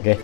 Oke,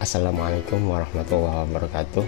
assalamualaikum warahmatullahi wabarakatuh.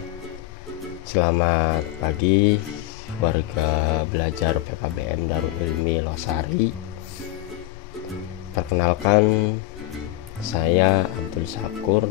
Selamat pagi warga belajar PKBM Darul Ilmi Losari. Perkenalkan, saya Abdul Syakur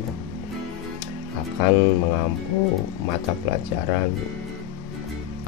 akan mengampu mata pelajaran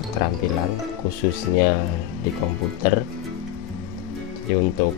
keterampilan khususnya di komputer. Jadi untuk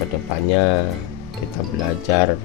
kedepannya kita belajar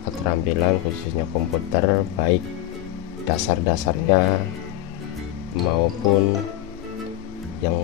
keterampilan khususnya komputer, baik dasar-dasarnya maupun yang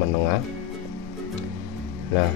menengah. Nah,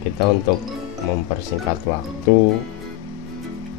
kita untuk mempersingkat waktu,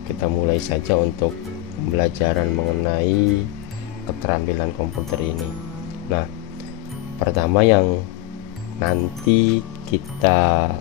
kita mulai saja untuk pembelajaran mengenai keterampilan komputer ini. Nah, pertama yang nanti kita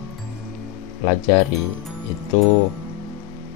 pelajari itu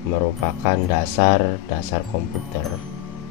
merupakan dasar-dasar komputer.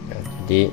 Nah, jadi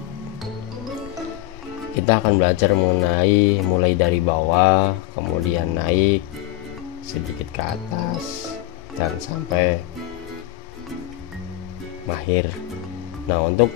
kita akan belajar mengenai mulai dari bawah, kemudian naik sedikit ke atas dan sampai mahir. Nah, untuk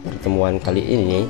pertemuan kali ini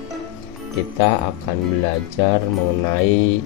kita akan belajar mengenai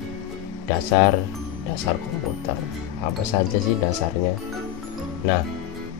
dasar-dasar komputer. Apa saja sih dasarnya? Nah,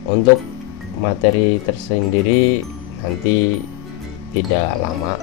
untuk materi tersendiri nanti tidak lama,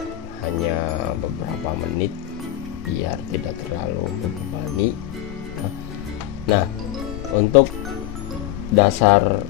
hanya beberapa menit biar tidak terlalu membebani. Nah, untuk dasar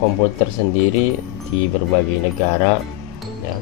komputer sendiri di berbagai negara ya,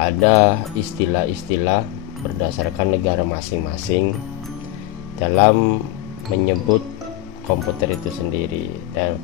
ada istilah-istilah berdasarkan negara masing-masing dalam menyebut komputer itu sendiri. Dan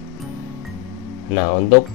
nah, untuk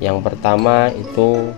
yang pertama itu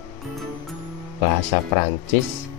bahasa Prancis.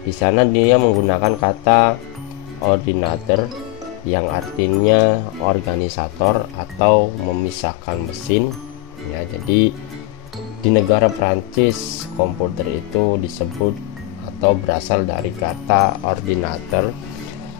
Di sana dia menggunakan kata ordinateur yang artinya organisator atau memisahkan mesin ya. Jadi di negara Prancis komputer itu disebut atau berasal dari kata ordinateur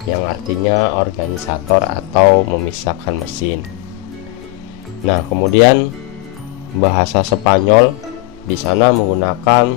yang artinya organisator atau memisahkan mesin. Nah, kemudian bahasa Spanyol di sana menggunakan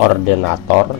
ordenator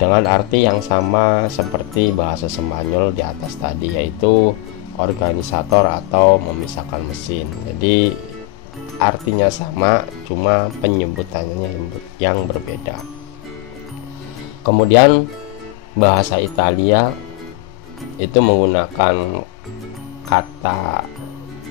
dengan arti yang sama seperti bahasa Spanyol di atas tadi, yaitu organisator atau memisahkan mesin. Jadi artinya sama, cuma penyebutannya yang berbeda. Kemudian bahasa Italia itu menggunakan kata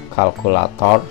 kalkulator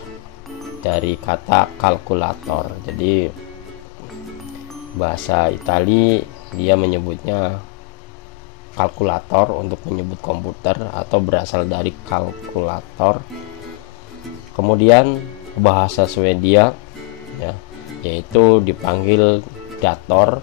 dari kata kalkulator. Jadi bahasa Italia dia menyebutnya kalkulator untuk menyebut komputer atau berasal dari kalkulator. Kemudian bahasa Swedia ya, yaitu dipanggil dator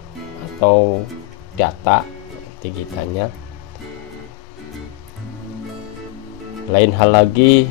atau data kitanya. Lain hal lagi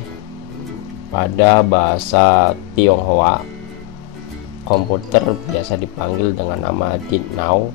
pada bahasa Tionghoa, komputer biasa dipanggil dengan nama Dinao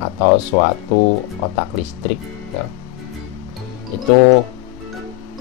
atau suatu otak listrik ya. Itu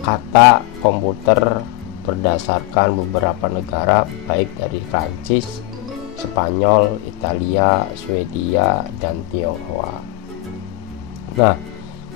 kata komputer berdasarkan beberapa negara baik dari Prancis, Spanyol, Italia, Swedia, dan Tionghoa. Nah,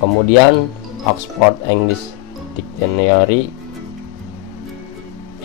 kemudian Oxford English Dictionary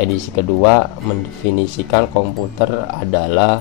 edisi kedua mendefinisikan komputer adalah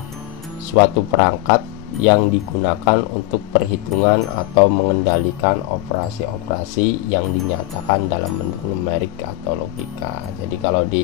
suatu perangkat yang digunakan untuk perhitungan atau mengendalikan operasi-operasi yang dinyatakan dalam bentuk numerik atau logika. Jadi kalau di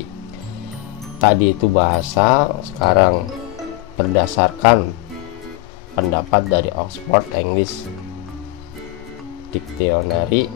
tadi itu bahasa, sekarang berdasarkan pendapat dari Oxford English Dictionary,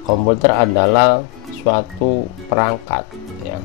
komputer adalah suatu perangkat ya.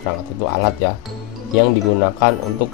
Perangkat itu alat ya yang digunakan untuk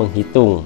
menghitung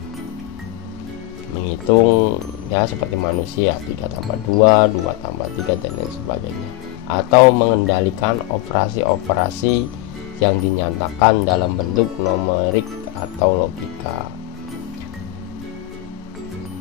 ya, seperti manusia 3+2, 2+3 dan lain sebagainya, atau mengendalikan operasi-operasi yang dinyatakan dalam bentuk numerik atau logika.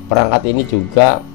Perangkat ini juga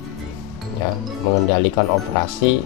ya mengendalikan operasi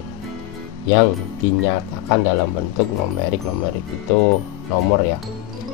yang dinyatakan dalam bentuk numerik. Numerik itu nomor ya,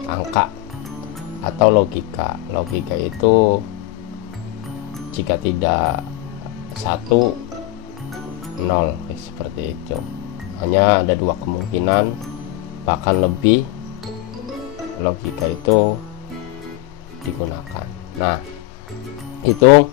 angka atau logika. Logika itu jika tidak 1, 0 seperti itu. Hanya ada dua kemungkinan, bahkan lebih logika itu digunakan. Nah, itu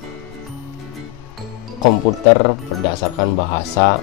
komputer berdasarkan bahasa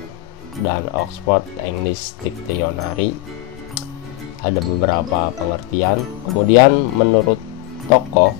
dan Oxford English Dictionary. Ada beberapa pengertian. Kemudian menurut tokoh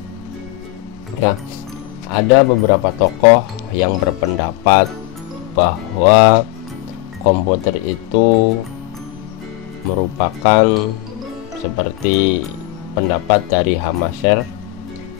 ya, ada beberapa tokoh yang berpendapat bahwa komputer itu merupakan seperti pendapat dari Hamacher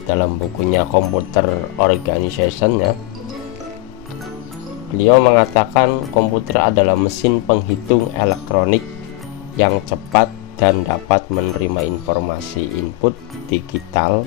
dalam bukunya Computer Organization ya. Beliau mengatakan komputer adalah mesin penghitung elektronik yang cepat dan dapat menerima informasi input digital,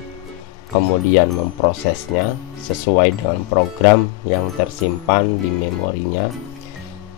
kemudian memprosesnya sesuai dengan program yang tersimpan di memorinya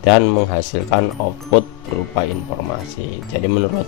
dan menghasilkan output berupa informasi. Jadi menurut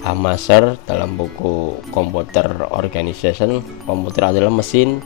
Hamacher dalam buku Computer Organization, komputer adalah mesin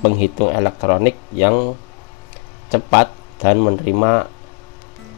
penghitung elektronik yang cepat dan menerima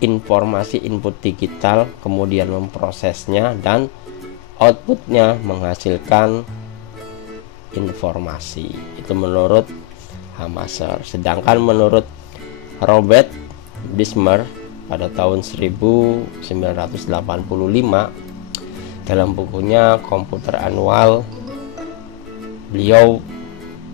informasi input digital, kemudian memprosesnya dan outputnya menghasilkan informasi. Itu menurut Hamacher. Sedangkan menurut Robert Bismer pada tahun 1985 dalam bukunya Komputer Annual, beliau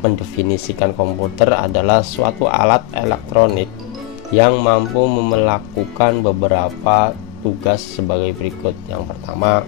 mendefinisikan komputer adalah suatu alat elektronik yang mampu melakukan beberapa tugas sebagai berikut. Yang pertama,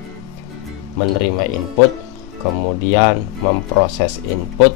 menerima input, kemudian memproses input,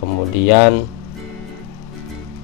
kemudian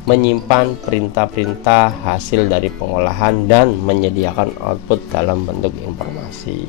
menyimpan perintah-perintah hasil dari pengolahan dan menyediakan output dalam bentuk informasi.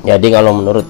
Jadi kalau menurut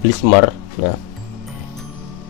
Bismer, nah,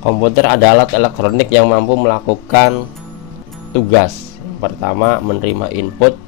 komputer adalah alat elektronik yang mampu melakukan tugas. Yang pertama, menerima input,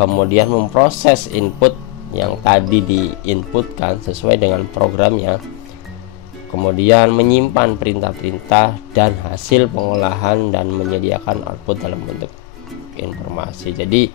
kemudian memproses input yang tadi diinputkan sesuai dengan programnya, kemudian menyimpan perintah-perintah dan hasil pengolahan dan menyediakan output dalam bentuk informasi. Jadi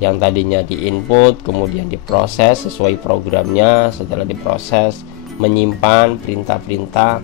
yang tadinya diinput kemudian diproses sesuai programnya, setelah diproses menyimpan perintah-perintah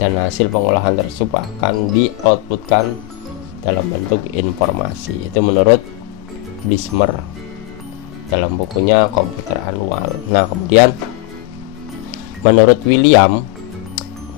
dan hasil pengolahan tersebut akan di-outputkan dalam bentuk informasi. Itu menurut Bismer dalam bukunya Komputer Annual. Nah, kemudian menurut William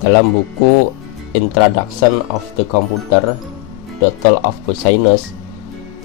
dalam buku Introduction of the Computer, Total of Science,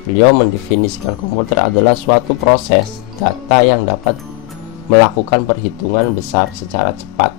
beliau mendefinisikan komputer adalah suatu proses data yang dapat melakukan perhitungan besar secara cepat,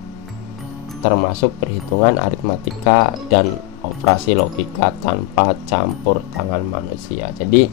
termasuk perhitungan aritmatika dan operasi logika tanpa campur tangan manusia. Jadi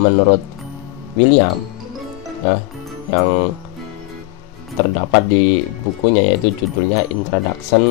menurut William ya, yang terdapat di bukunya yaitu judulnya Introduction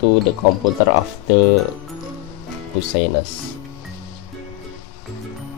to the Computer of the Science.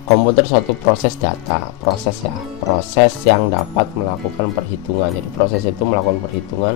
Komputer suatu proses data, proses yang dapat melakukan perhitungan. Jadi proses itu melakukan perhitungan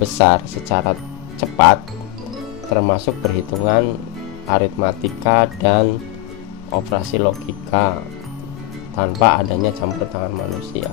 besar secara cepat, termasuk perhitungan aritmatika dan operasi logika tanpa adanya campur tangan manusia.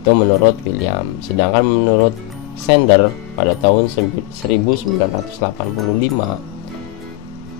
Itu menurut William. Sedangkan menurut Sander pada tahun 1985,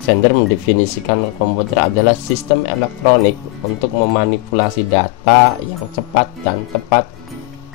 Sander mendefinisikan komputer adalah sistem elektronik untuk memanipulasi data yang cepat dan tepat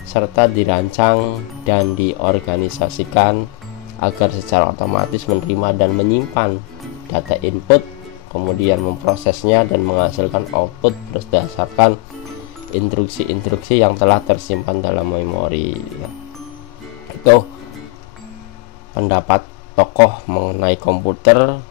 serta dirancang dan diorganisasikan agar secara otomatis menerima dan menyimpan data input, kemudian memprosesnya dan menghasilkan output berdasarkan instruksi-instruksi yang telah tersimpan dalam memori. Itu pendapat tokoh mengenai komputer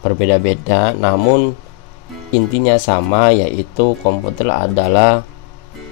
berbeda-beda, namun intinya sama, yaitu komputer adalah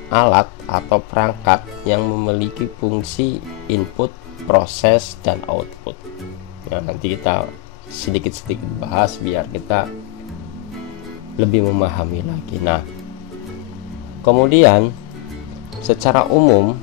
alat atau perangkat yang memiliki fungsi input, proses, dan output. Nah, nanti kita sedikit-sedikit bahas biar kita lebih memahami lagi. Nah, kemudian secara umum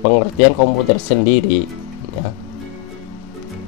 pengertian komputer sendiri ya,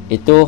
itu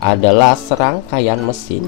adalah serangkaian mesin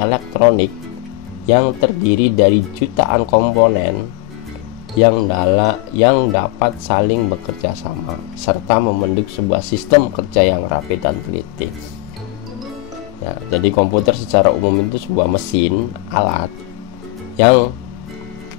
elektronik yang terdiri dari jutaan komponen yang dapat saling bekerja sama serta membentuk sebuah sistem kerja yang rapi dan teliti. Ya, jadi komputer secara umum itu sebuah mesin alat yang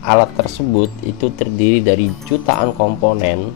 alat tersebut itu terdiri dari jutaan komponen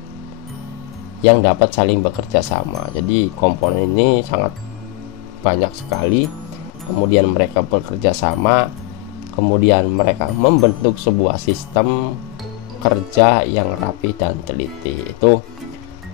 yang dapat saling bekerja sama. Jadi komponen ini sangat banyak sekali, kemudian mereka bekerja sama, kemudian mereka membentuk sebuah sistem kerja yang rapi dan teliti. Itu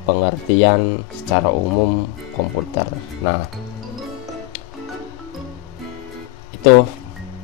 pengertian secara umum komputer. Nah, itu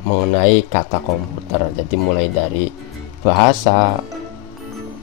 mengenai kata komputer. Jadi mulai dari bahasa,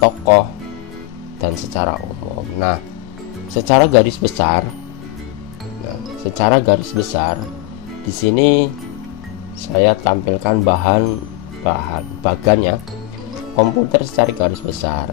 tokoh, dan secara umum. Nah, secara garis besar di sini saya tampilkan bagannya komputer secara garis besar.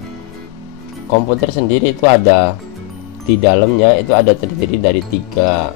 Komputer sendiri itu ada di dalamnya itu ada terdiri dari 3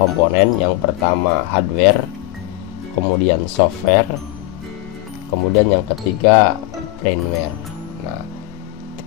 komponen. Yang pertama hardware, kemudian software, kemudian yang ketiga brainware. Nah,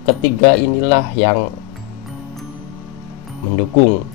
ketiga inilah yang mendukung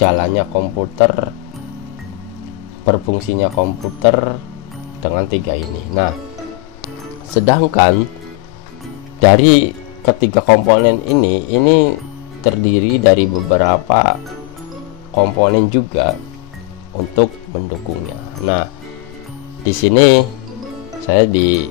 jalannya komputer, berfungsinya komputer dengan 3 ini. Nah, sedangkan dari ketiga komponen ini terdiri dari beberapa komponen juga untuk mendukungnya. Nah, di sini saya di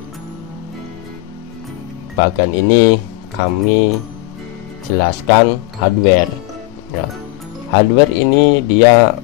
bagian ini kami jelaskan hardware. Ya, hardware ini dia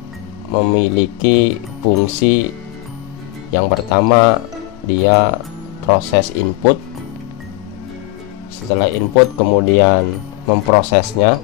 memiliki fungsi yang pertama, dia proses input. Setelah input kemudian memprosesnya.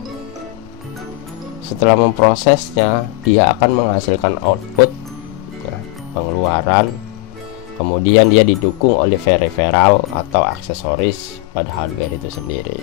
Setelah memprosesnya, dia akan menghasilkan output ya, pengeluaran. Kemudian dia didukung oleh peripheral atau aksesoris pada hardware itu sendiri.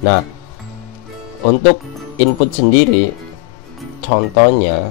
Nah, untuk input sendiri, contohnya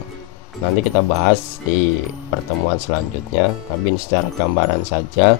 nanti kita bahas di pertemuan selanjutnya, tapi secara gambaran saja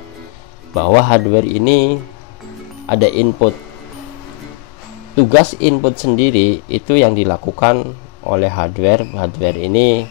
bahwa hardware ini ada input. Tugas input sendiri itu yang dilakukan oleh hardware. Hardware ini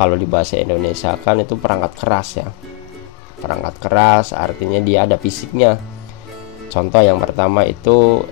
kalau di bahasa Indonesia kan itu perangkat keras ya. Perangkat keras artinya dia ada fisiknya. Contoh yang pertama itu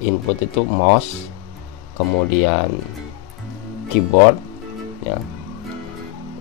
input itu mouse, kemudian keyboard ya.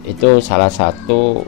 Itu salah satu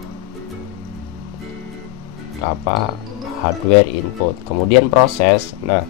hardware input. Kemudian proses. Nah,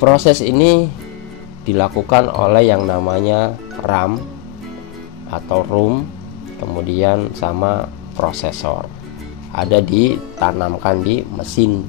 proses ini dilakukan oleh yang namanya RAM atau ROM, kemudian sama prosesor. Ada ditanamkan di mesin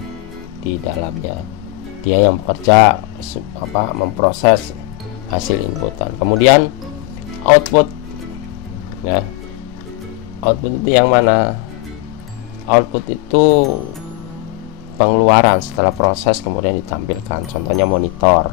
di dalamnya. Dia yang bekerja memproses hasil inputan. Kemudian output ya. Output itu yang mana? Output itu pengeluaran setelah proses kemudian ditampilkan. Contohnya monitor,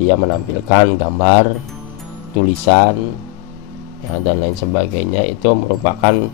dia menampilkan gambar, tulisan ya, dan lain sebagainya. Itu merupakan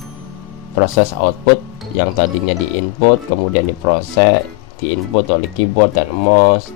proses output yang tadinya di input kemudian diproses, diinput oleh keyboard dan mouse,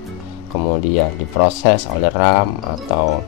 kemudian diproses oleh RAM atau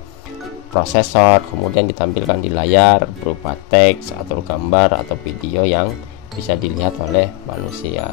prosesor, kemudian ditampilkan di layar berupa teks atau gambar atau video yang bisa dilihat oleh manusia.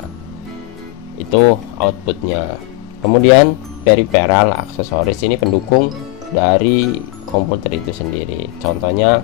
Itu outputnya. Kemudian peripheral aksesoris ini pendukung dari komputer itu sendiri. Contohnya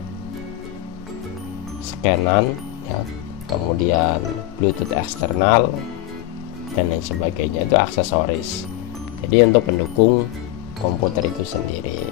scanan ya, kemudian Bluetooth eksternal dan lain sebagainya, itu aksesoris. Jadi untuk pendukung komputer itu sendiri.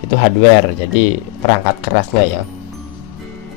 Itu hardware, jadi perangkat kerasnya ya.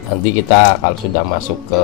Nanti kita kalau sudah masuk ke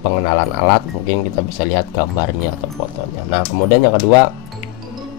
pengenalan alat mungkin kita bisa lihat gambarnya atau fotonya. Nah, kemudian yang kedua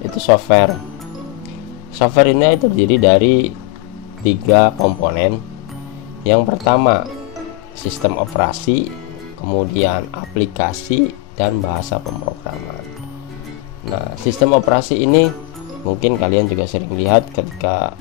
itu software. Software ini terdiri dari 3 komponen. Yang pertama, sistem operasi, kemudian aplikasi, dan bahasa pemrograman. Nah, sistem operasi ini mungkin kalian juga sering lihat ketika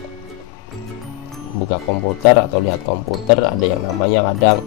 buka komputer atau lihat komputer, ada yang namanya kadang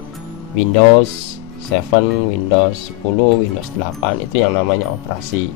Windows 7, Windows 10, Windows 8, itu yang namanya operasi.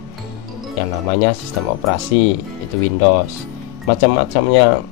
Yang namanya sistem operasi itu Windows. Macam-macamnya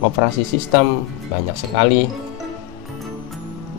operasi sistem banyak sekali.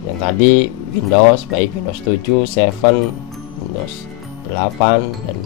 Yang tadi Windows, baik Windows 7, 7, Windows 8, dan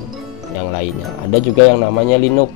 yang lainnya. Ada juga yang namanya Linux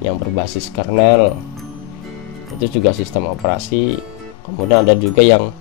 yang berbasis kernel, itu juga sistem operasi. Kemudian ada juga yang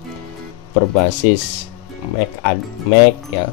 berbasis Mac ya,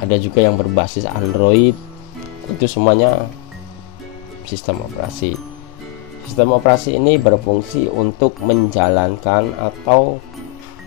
ada juga yang berbasis Android, itu semuanya sistem operasi. Sistem operasi ini berfungsi untuk menjalankan atau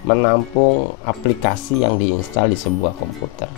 menampung aplikasi yang diinstal di sebuah komputer.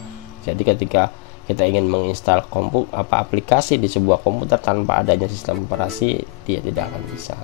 Jadi ketika kita ingin menginstal aplikasi di sebuah komputer tanpa adanya sistem operasi, dia tidak akan bisa.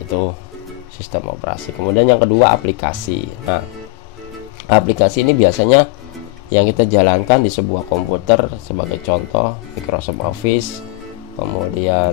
Itu sistem operasi. Kemudian yang kedua, aplikasi. Nah, aplikasi ini biasanya yang kita jalankan di sebuah komputer, sebagai contoh Microsoft Office, kemudian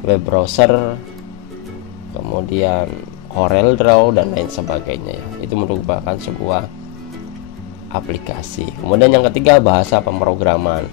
web browser, kemudian Corel Draw, dan lain sebagainya ya. Itu merupakan sebuah aplikasi. Kemudian yang ketiga, bahasa pemrograman.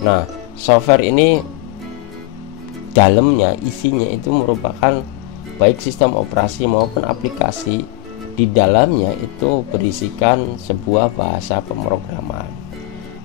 Nah, software ini dalamnya, isinya itu merupakan baik sistem operasi maupun aplikasi. Di dalamnya itu berisikan sebuah bahasa pemrograman,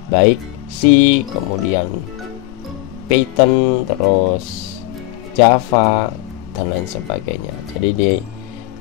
baik C, kemudian Python, terus Java, dan lain sebagainya. Jadi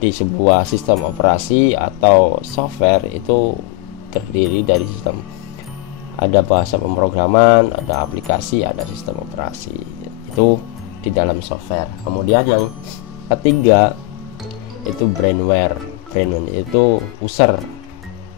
di sebuah sistem operasi atau software itu terdiri dari sistem, ada bahasa pemrograman, ada aplikasi, ada sistem operasi. Itu di dalam software. Kemudian yang ketiga itu brainware. Brainware itu user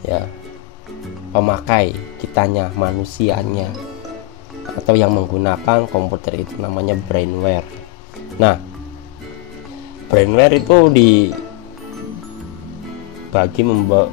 ya, pemakai, kitanya, manusianya, atau yang menggunakan komputer, itu namanya brainware. Nah, brainware itu dibagi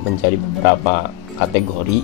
menjadi beberapa kategori.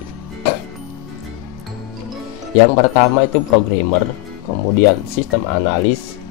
Yang pertama itu programmer, kemudian sistem analis,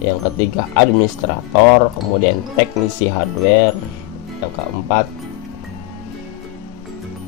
yang ketiga administrator, kemudian teknisi hardware, yang keempat,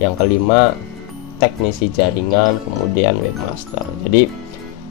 yang kelima teknisi jaringan, kemudian webmaster. Jadi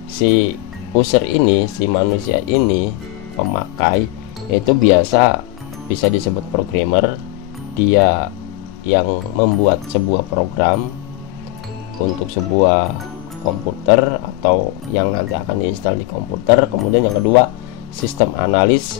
si user ini, si manusia ini, pemakai, itu biasa bisa disebut programmer. Dia yang membuat sebuah program untuk sebuah komputer atau yang nanti akan diinstal di komputer. Kemudian yang kedua, sistem analis.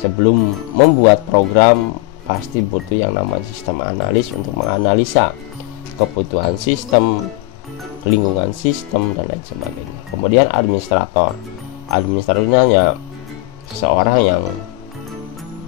Sebelum membuat program pasti butuh yang namanya sistem analis untuk menganalisa kebutuhan sistem, lingkungan sistem, dan lain sebagainya. Kemudian administrator. Administratornya ya seseorang yang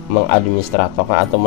mengadministratorkan atau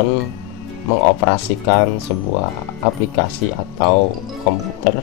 mengoperasikan sebuah aplikasi atau komputer.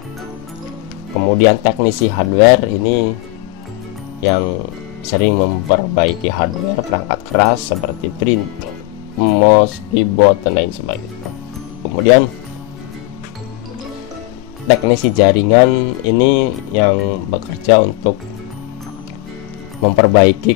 Kemudian teknisi hardware, ini yang sering memperbaiki hardware, perangkat keras seperti printer, mouse, keyboard, dan lain sebagainya. Kemudian teknisi jaringan, ini yang bekerja untuk memperbaiki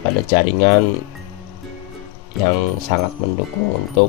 pada jaringan yang sangat mendukung untuk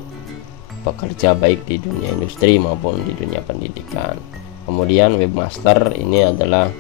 bekerja baik di dunia industri maupun di dunia pendidikan. Kemudian webmaster, ini adalah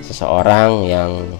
seseorang yang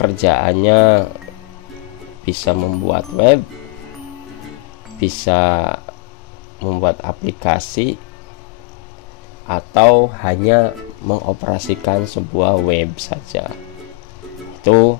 kerjaannya bisa membuat web, bisa membuat aplikasi, atau hanya mengoperasikan sebuah web saja. Itu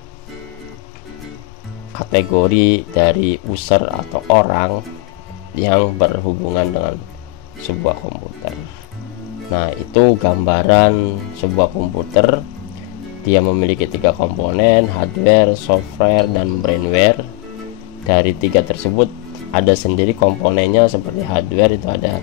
kategori dari user atau orang yang berhubungan dengan sebuah komputer. Nah, itu gambaran sebuah komputer. Dia memiliki 3 komponen, hardware, software, dan brainware. Dari 3 tersebut ada sendiri komponennya. Seperti hardware itu ada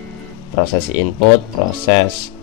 proses input, proses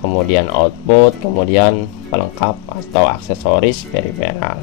kemudian output, kemudian pelengkap atau aksesoris periferal.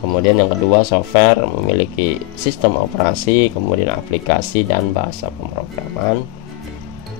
Kemudian yang kedua, software memiliki sistem operasi, kemudian aplikasi dan bahasa pemrograman.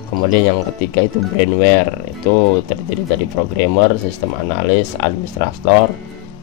Kemudian yang ketiga itu brainware, itu terdiri dari programmer, sistem analis, administrator,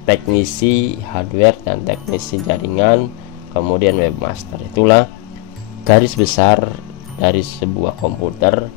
teknisi hardware dan teknisi jaringan, kemudian webmaster. Itulah garis besar dari sebuah komputer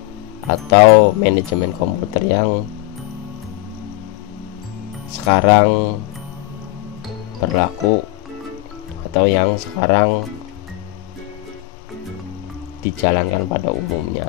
atau manajemen komputer yang sekarang berlaku atau yang sekarang dijalankan pada umumnya.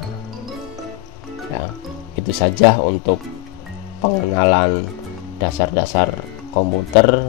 Ya, itu saja untuk pengenalan dasar-dasar komputer.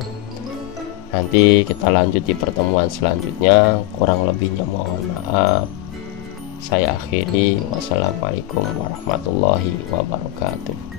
Nanti kita lanjut di pertemuan selanjutnya. Kurang lebihnya mohon maaf. Saya akhiri. Wassalamualaikum warahmatullahi wabarakatuh.